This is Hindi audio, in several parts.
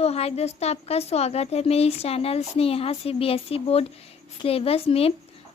तो हाय दोस्तों, आपका स्वागत है मेरे इस channel Sneha CBSE board syllabus में।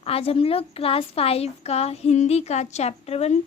आज हम लोग क्लास 5 का हिंदी का चैप्टर 1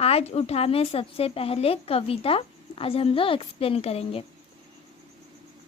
आज उठा में सबसे पहले कविता आज हम लोग एक्सप्लेन करेंगे।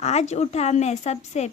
आज उठा में सबसे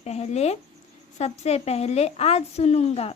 पहले आज सुनूंगा,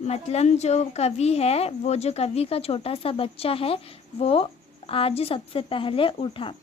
मतलब जो कवि है, वो जो कवि का छोटा सा बच्चा है, वो आज सबसे पहले उठा,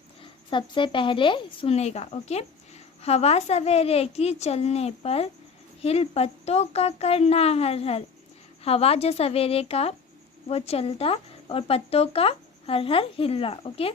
सबसे पहले सुनेगा। ओके। हवा सवेरे की चलने पर हिल पत्तों का करना हर हर। हवा जो सवेरे का वो चलता और पत्तों का हर हर हिलना। ओके।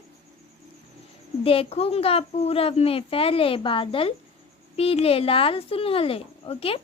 देखूंगा पूरब में फैले बादल पीले लाल सुनहले। ओके।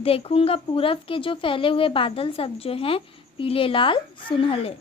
देखूंगा पूरब के जो फैले हुए बादल सब जो हैं पीले लाल सुनहले।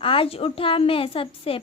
आज उठा मैं सबसे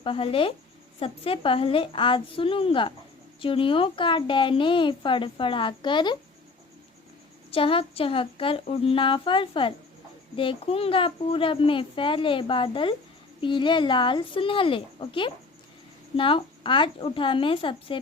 पहले आज सुनूंगा, चिड़ियों का डैने फड़फड़ा कर चहक चहक कर उड़ना फर। देखूंगा पूरब में फैले बादल पीले लाल सुनहले। ओके। नाउ आज उठा मैं सबसे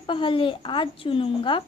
पहले आज चुनूंगा।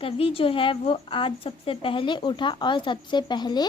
कवि जो है वो आज सबसे पहले उठा और सबसे पहले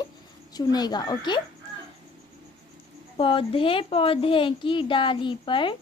चुनेगा। ओके। पौधे की डाली पर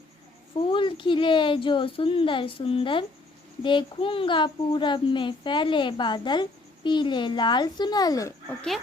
फूल खिले जो सुंदर सुंदर, देखूंगा पूरब में फैले बादल पीले लाल सुनहले। ओके।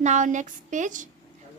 Now next page.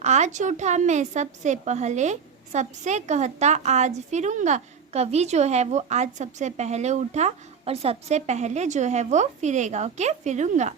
आज उठा मैं सबसे पहले सबसे कहता आज फिरूंगा। कवि जो है वो आज सबसे पहले उठा और सबसे पहले जो है वो फिरेगा। ओके, फिरूंगा।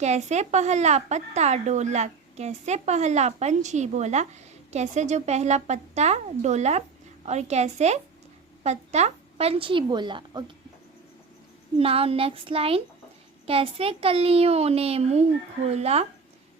कैसे पहला पत्ता डोला, कैसे पहला पंछी बोला। कैसे जो पहला पत्ता डोला और कैसे पत्ता पंछी बोला। ओके। Now next line. कैसे कलियों ने मुंह खोला,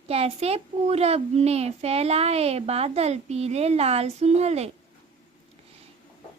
कैसे पूरब ने फैलाए बादल पीले लाल सुनहले।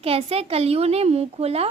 कैसे कलियों ने मुंह खोला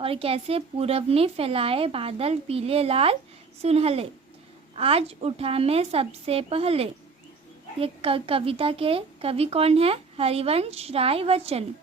और कैसे पूरब ने फैलाए बादल पीले लाल सुनहले। आज उठा मैं सबसे पहले। ये कविता के कवि कौन है? हरिवंश राय बच्चन।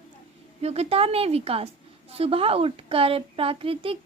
युगता में विकास। सुबह उठकर प्राकृतिक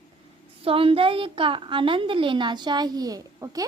सौंदर्य का आनंद लेना चाहिए। ओके।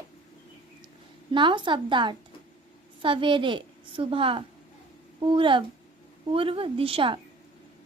नाउ शब्दार्थ। सवेरे सुबह, पूरब पूर्व दिशा,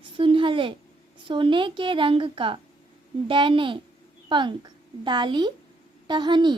सुनहले सोने के रंग का, डैने पंख, डाली टहनी,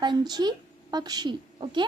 पंछी पक्षी। Okay.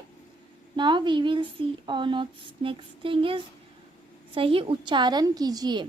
Now we will see और नेक्स्ट थिंग इज सही उच्चारण कीजिए।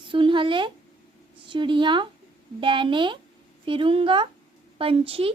सुनहले चिड़िया, डैने फिरूंगा, पंछी,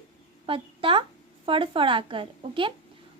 पत्ता फड़फड़ाकर। ओके।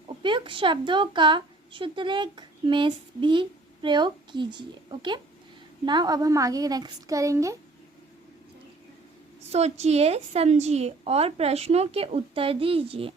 उपयुक्त शब्दों का शुद्धलेख में भी प्रयोग कीजिए। ओके। नाउ अब हम आगे नेक्स्ट करेंगे। सोचिए, समझिए और प्रश्नों के उत्तर दीजिए।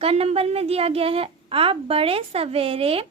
का नंबर में दिया गया है, आप बड़े सवेरे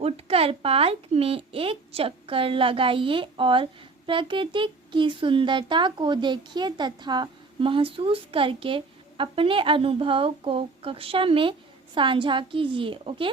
उठकर पार्क में एक चक्कर लगाइए और प्रकृति की सुंदरता को देखिए तथा महसूस करके अपने अनुभव को कक्षा में साझा कीजिए। ओके।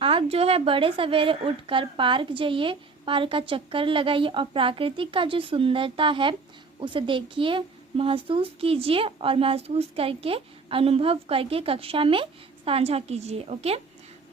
आप जो है बड़े सवेरे उठकर पार्क जाइए, पार्क का चक्कर लगाइए और प्राकृतिक का जो सुंदरता है उसे देखिए, महसूस कीजिए और महसूस करके अनुभव करके कक्षा में साझा कीजिए। ओके।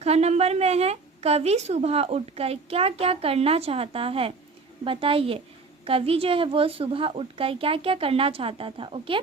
ख नंबर में है, कवि सुबह उठकर क्या क्या करना चाहता है, बताइए। कवि जो है वो सुबह उठकर क्या क्या करना चाहता था। ओके।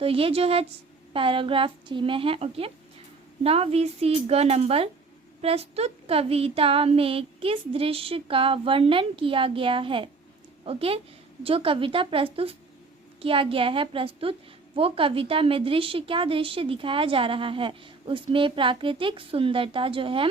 तो ये जो है पैराग्राफ 3 में है। ओके। नाउ वी सी ग नंबर। प्रस्तुत कविता में किस दृश्य का वर्णन किया गया है। ओके। जो कविता प्रस्तुत किया गया है, वो कविता में क्या दृश्य दिखाया जा रहा है, उसमें प्राकृतिक सुंदरता जो है,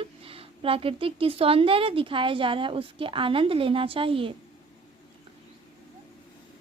प्राकृतिक की सौंदर्य दिखाया जा रहा है, उसके आनंद लेना चाहिए।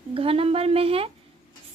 घ नंबर में है,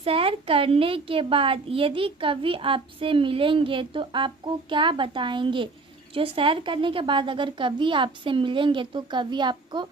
सैर करने के बाद यदि कवि आपसे मिलेंगे तो आपको क्या बताएंगे। जो सैर करने के बाद अगर कवि आपसे मिलेंगे तो कवि आपको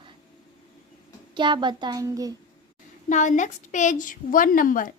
क्या बताएंगे। Now next page 1 number.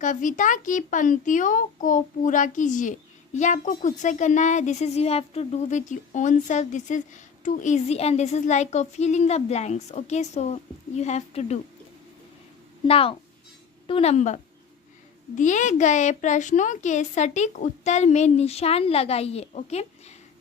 कविता की पंक्तियों को पूरा कीजिए। ये आपको खुद से करना है। This is you have to do with your own self. This is too easy and this is like filling the blanks. Okay, so you have to do. Now 2 number, दिए गए प्रश्नों के सटीक उत्तर में निशान लगाइए। ओके,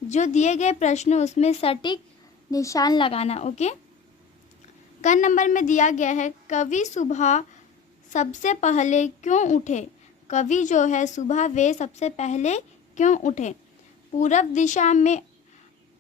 जो दिए गए प्रश्न उसमें सटीक निशान लगाना। ओके, क नंबर में दिया गया है, कवि सुबह सबसे पहले क्यों उठे। कवि जो है सुबह वे सबसे पहले क्यों उठे। पूरब दिशा में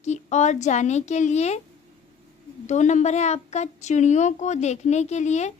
की ओर जाने के लिए। 2 नंबर है आपका चिड़ियों को देखने के लिए।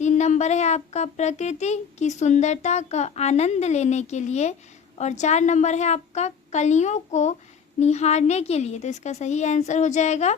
3 नंबर है आपका प्रकृति की सुंदरता का आनंद लेने के लिए। और 4 नंबर है आपका कलियों को निहारने के लिए। तो इसका सही आंसर हो जाएगा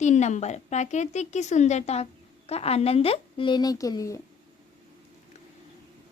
3 नंबर, प्राकृतिक की सुंदरता का आनंद लेने के लिए।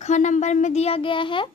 ख नंबर में दिया गया है,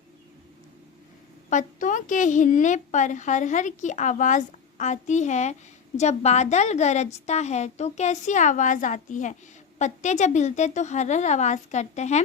पत्तों के हिलने पर हर हर की आवाज़ आती है, जब बादल गरजता है तो कैसी आवाज़ आती है। पत्ते जब हिलते तो हर हर आवाज़ करते हैं,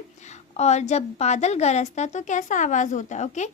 और जब बादल गरजता तो कैसा आवाज़ होता है। ओके,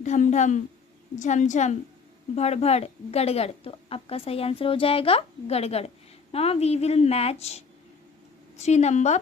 ढम ढम, झमझम, भड़ भड़, गड़गड़। तो आपका सही आंसर हो जाएगा गड़गड़। Now we will match 3 number,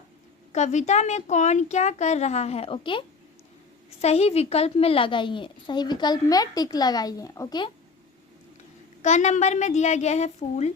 कविता में कौन क्या कर रहा है। ओके, सही विकल्प में लगाइए, सही विकल्प में टिक लगाइए। ओके, क नंबर में दिया गया है फूल,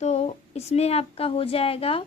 तो इसमें आपका हो जाएगा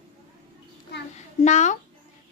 नाउ।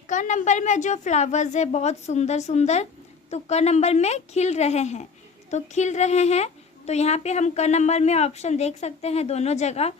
क नंबर में जो फ्लावर्स है बहुत सुंदर सुंदर, तो क नंबर में खिल रहे हैं, तो खिल रहे हैं। तो यहाँ पे हम क नंबर में ऑप्शन देख सकते हैं दोनों जगह।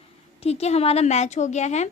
ठीक है, हमारा मैच हो गया है।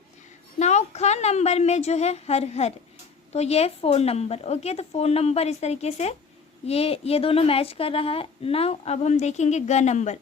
नाउ ख नंबर में जो है हर हर, तो ये 4 नंबर। ओके, तो 4 नंबर इस तरीके से ये दोनों मैच कर रहा है। नाउ अब हम देखेंगे ग नंबर,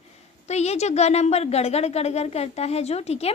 तो ये जो ग नंबर गड़गड़ गड़गड़ करता है जो, ठीक है,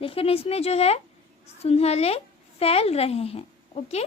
लेकिन इसमें जो है सुनहले फैल रहे हैं। ओके,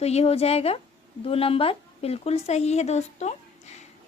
तो ये हो जाएगा 2 नंबर, बिल्कुल सही है दोस्तों।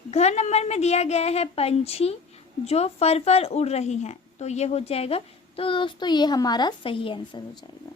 घ नंबर में दिया गया है पंछी जो फर फर उड़ रही हैं, तो ये हो जाएगा। तो दोस्तों ये हमारा सही आंसर हो जाएगा।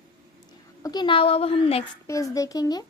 ओके, नाउ अब हम नेक्स्ट पेज देखेंगे।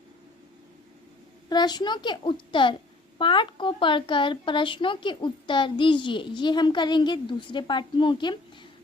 प्रश्नों के उत्तर, पाठ को पढ़कर प्रश्नों के उत्तर दीजिए। ये हम करेंगे दूसरे पार्ट में। ओके,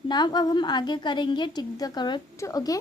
नाउ अब हम आगे करेंगे टिक द करेक्ट। ओके,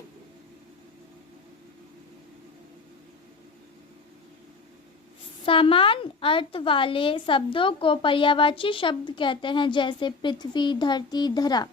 समान अर्थ वाले शब्दों को पर्यायवाची शब्द कहते हैं, जैसे पृथ्वी, धरती, धरा।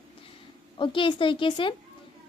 ओके, इस तरीके से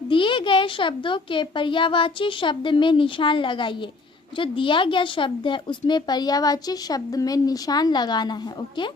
दिए गए शब्दों के पर्यायवाची शब्द में निशान लगाइए। जो दिया गया शब्द है उसमें पर्यायवाची शब्द में निशान लगाना है। ओके,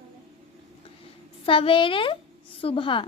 सवेरे, सुबह।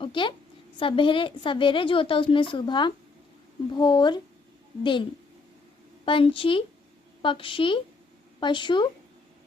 ओके, सवेरे सवेरे जो होता है उसमें सुबह, भोर, दिन, पंछी, पक्षी, पशु,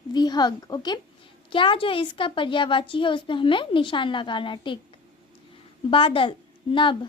विहग। ओके, क्या जो इसका पर्यायवाची है उसमें हमें निशान लगाना है, टिक। बादल, नभ,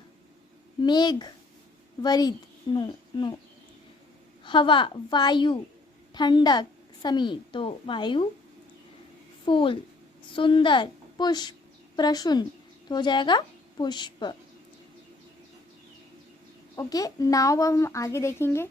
मेघ, वरिद, नो। हवा, वायु, ठंडक, समी, तो वायु। फूल, सुंदर, पुष्प, प्रसून, तो हो जाएगा पुष्प। ओके, नाउ अब हम आगे देखेंगे।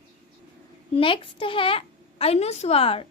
नेक्स्ट है अनुस्वार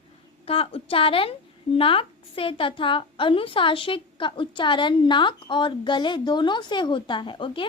का उच्चारण नाक से तथा अनुशासिक का उच्चारण नाक और गले दोनों से होता है। ओके,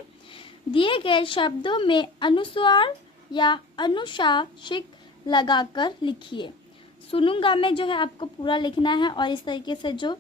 दिए गए शब्दों में अनुस्वार या अनुशासिक लगाकर लिखिए। सुनूंगा में जो है आपको पूरा लिखना है और इस तरीके से जो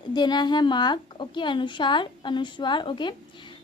देना है मार्क। ओके, अनुस्वार। ओके,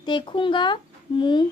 देखूंगा, मुंह,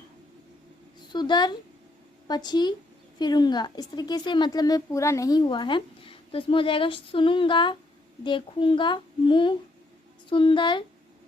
सुदर, पछी, फिरूंगा। इस तरीके से मतलब में पूरा नहीं हुआ है, तो इसमें हो जाएगा सुनूंगा, देखूंगा, मुंह, सुंदर,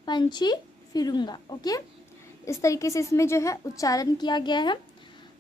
पंछी, फिरूंगा। ओके, इस तरीके से इसमें जो है उच्चारण किया गया है।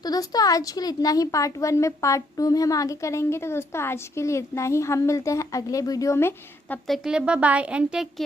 तो दोस्तों आज के लिए इतना ही। पार्ट 1 में, पार्ट 2 में हम आगे करेंगे। तो दोस्तों आज के लिए इतना ही, हम मिलते हैं अगले वीडियो में। तब तक के लिए bye bye and take care.